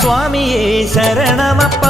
സ്വാമിയേ ശരണമപ്പ,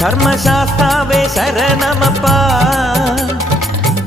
ധർമ്മശാസ്താവേ ശരണമപ്പ,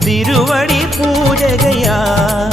തിരുവടി പൂജ ചെയ്യാൻ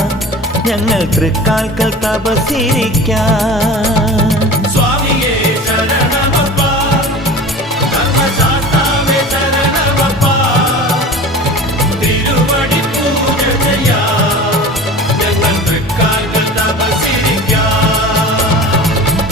ഞങ്ങൾ തൃക്കാൽക്കൽ തപസ്സിരിക്കാം. സ്വാമിയേ ശരണമപ്പ, ധർമ്മശാസ്താവേ ശരണമപ്പ, തിരുവടി പൂജ ചെയ്യാൻ ഞങ്ങൾ തൃക്കാൽക്കൽ തപസ്സിരിക്കാം.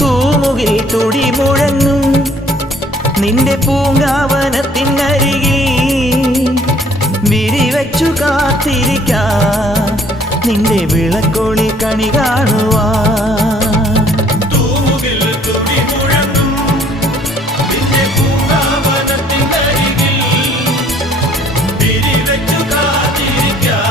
തൂമുകിൽ തുടി മുഴങ്ങും നിന്റെ പൂങ്കാവനത്തിനരികിൽ വിരിവച്ചു കാത്തിരിക്കാം നിന്റെ വിളക്കൊളി കണി കാണുവാൻ.